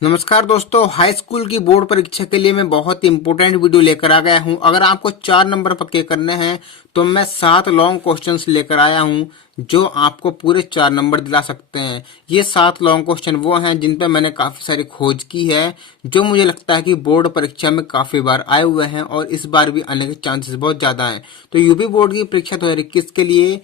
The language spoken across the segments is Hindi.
नमस्कार दोस्तों, हाई स्कूल की बोर्ड परीक्षा के लिए मैं बहुत ही इंपॉर्टेंट वीडियो लेकर आ गया हूं। अगर आपको 4 नंबर पक्के करने हैं तो मैं 7 लॉन्ग क्वेश्चंस लेकर आया हूं जो आपको पूरे 4 नंबर दिला सकते हैं। ये 7 लॉन्ग क्वेश्चन वो हैं जिन पे मैंने काफी सारी खोज की है, जो मुझे लगता है कि बोर्ड परीक्षा में काफी बार आए हुए हैं और इस बार भी आने के चांसेस बहुत ज्यादा हैं। तो यूपी बोर्ड की परीक्षा 2021 के लिए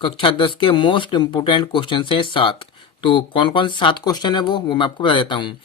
कक्षा 10 के मोस्ट इंपोर्टेंट क्वेश्चन है 7। तो कौन कौन से 7 क्वेश्चन है वो मैं आपको बता देता हूँ।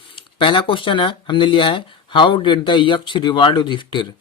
पहला क्वेश्चन है, हमने लिया है हाउ डिड द यक्ष रिवार्ड युधिष्ठिर।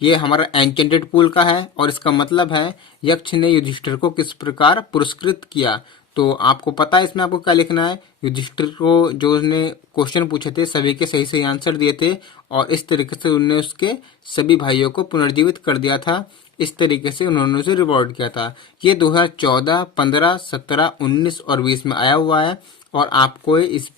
ये हमारा एंचेंटेड पूल का है और इसका मतलब है यक्ष ने युधिष्ठिर को किस प्रकार पुरस्कृत किया। तो आपको पता है इसमें आपको क्या लिखना है। युधिष्ठिर को जो उसने क्वेश्चन पूछे थे सभी के सही सही आंसर दिए थे और इस तरीके से उन्होंने उसके सभी भाइयों को पुनर्जीवित कर दिया था। इस तरीके से उन्होंने उसे रिवॉर्ड किया था। ये 2014, 15, 17, 19 और 20 में आया हुआ है और आपको ये इस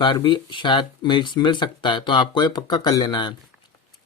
बार भी शायद मिल सकता है, तो आपको ये पक्का कर लेना है।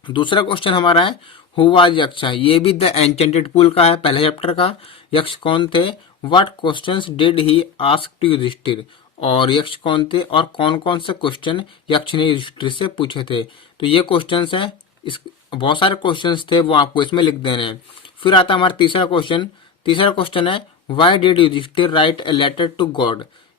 दूसरा क्वेश्चन हमारा है हु वाज यक्ष। ये भी द एंचेंटेड पूल का है, पहले चैप्टर का। यक्ष कौन थे, what questions did he ask to Yudhishthir. और यक्ष कौन थे और कौन कौन से क्वेश्चन यक्ष ने युधिष्ठिर से पूछे थे। तो ये क्वेश्चंस हैं, इस बहुत सारे क्वेश्चंस थे वो आपको इसमें लिख देने हैं। फिर आता है हमारा तीसरा क्वेश्चन। तीसरा क्वेश्चन है why did Yudhishthir write a letter to God.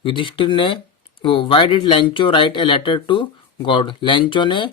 Yudhishthir ने why did Lencho write a letter to God. Lencho ने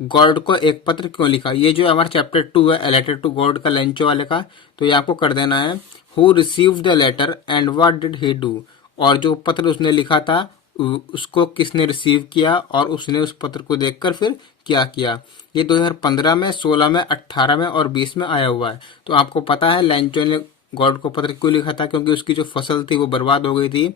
गॉड को एक पत्र क्यों लिखा। ये जो हमारा चैप्टर 2 है, ए लेटर टू गॉड का, लेंचो वाले का, तो ये आपको कर देना है। Who received the letter and what did he do. और जो पत्र उसने लिखा था उसको किसने रिसीव किया और उसने उस पत्र को देखकर फिर क्या किया। ये 2015 में, 16 में, 18 में और 20 में आया हुआ है। तो आपको पता है लेंचो ने गॉड को पत्र क्यों लिखा था, क्योंकि उसकी जो फसल थी वो बर्बाद हो गई थी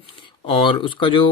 और उसका जो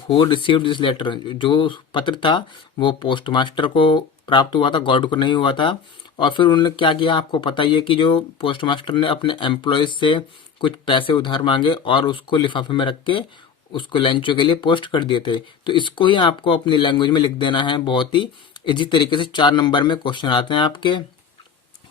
हु रिसीव्ड दिस लेटर, जो पत्र था वो पोस्ट मास्टर को प्राप्त हुआ था, गॉड को नहीं हुआ था। और फिर उन्होंने क्या किया, आपको पता ही है कि जो पोस्ट मास्टर ने अपने एम्प्लॉयज से कुछ पैसे उधार मांगे और उसको लिफाफे में रख के उसको लेंचो के लिए पोस्ट कर दिए थे। तो इसको ही आपको अपनी लैंग्वेज में लिख देना है। बहुत ही इजी तरीके से 4 नंबर में क्वेश्चन आते हैं आपके।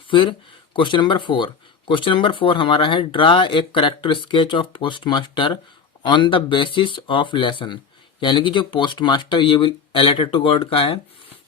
फिर क्वेश्चन नंबर 4। क्वेश्चन नंबर 4 हमारा है draw a character sketch of post master on the basis of lesson. यानी कि जो पोस्ट मास्टर, ये भी ए लेटर टू गॉड का है,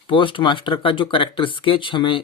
पोस्ट मास्टर का जो करेक्टर स्केच हमें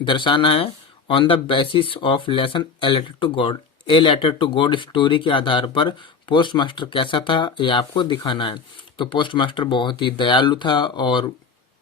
दर्शाना है on the basis of lesson a letter to God. A letter to God story के आधार पर पोस्ट मास्टर कैसा था ये आपको दिखाना है। तो पोस्ट मास्टर बहुत ही दयालु था और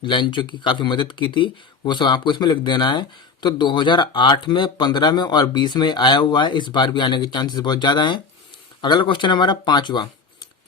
लेंचो की काफी मदद की थी, वो सब आपको इसमें लिख देना है। तो 2008 में, 15 में और 20 में आया हुआ है, इस बार भी आने के चांसेस बहुत ज्यादा हैं। अगला क्वेश्चन हमारा पांचवा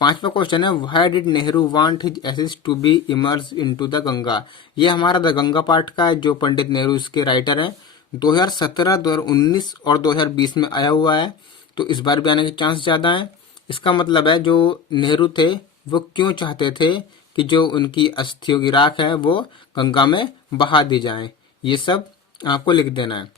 क्वेश्चन है why did Nehru want his ashes to be immerse into the Ganga. ये हमारा द गंगा पार्ट का है, जो पंडित नेहरू इसके राइटर हैं। 2017, 2019 और 2020 में आया हुआ है, तो इस बार भी आने के चांस ज्यादा हैं। इसका मतलब है जो नेहरू थे वो क्यों चाहते थे कि जो उनकी अस्थियों की राख है वो गंगा में बहा दी जाए, ये सब आपको लिख देना है।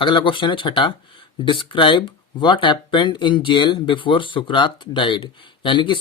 अगला क्वेश्चन है छठा, describe what happened in jail before सुकरात डाइड। यानी कि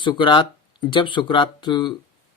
जब सुकरात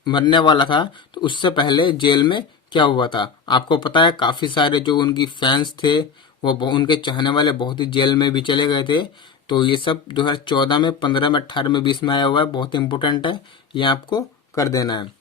मरने वाला था तो उससे पहले जेल में क्या हुआ था। आपको पता है काफी सारे जो उनकी फैंस थे, वो उनके चाहने वाले बहुत ही जेल में भी चले गए थे। तो ये सब 2014 में, 15 में, 18 में, 20 में आया हुआ है, बहुत इंपोर्टेंट है, ये आपको कर देना है।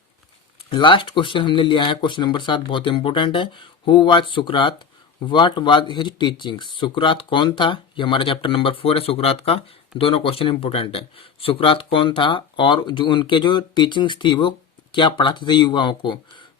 लास्ट क्वेश्चन हमने लिया है क्वेश्चन नंबर 7, बहुत इंपोर्टेंट है। Who was Sukrat, what was his teaching. सुकरात कौन था, ये हमारा चैप्टर नंबर 4 है सुकरात का। दोनों क्वेश्चन इंपोर्टेंट है। सुकरात कौन था और जो उनके जो टीचिंग्स थी वो क्या पढ़ाते थे युवाओं को।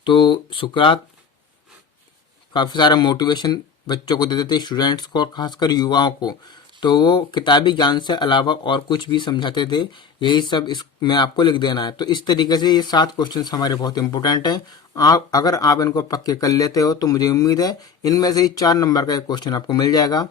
तो सुकरात काफी सारा मोटिवेशन बच्चों को देते थे, स्टूडेंट्स को और खासकर युवाओं को। तो वो किताबी ज्ञान से अलावा और कुछ भी समझाते थे, यही सब इसमें आपको लिख देना है। तो इस तरीके से ये 7 क्वेश्चन हमारे बहुत इंपॉर्टेंट हैं। अगर आप इनको पक्के कर लेते हो तो मुझे उम्मीद है इनमें से ही 4 नंबर का एक क्वेश्चन आपको मिल जाएगा,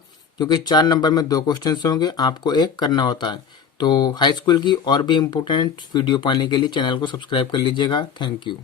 क्योंकि 4 नंबर में 2 क्वेश्चन होंगे, आपको एक करना होता है। तो हाई स्कूल की और भी इम्पोर्टेंट वीडियो पाने के लिए चैनल को सब्सक्राइब कर लीजिएगा। Thank you.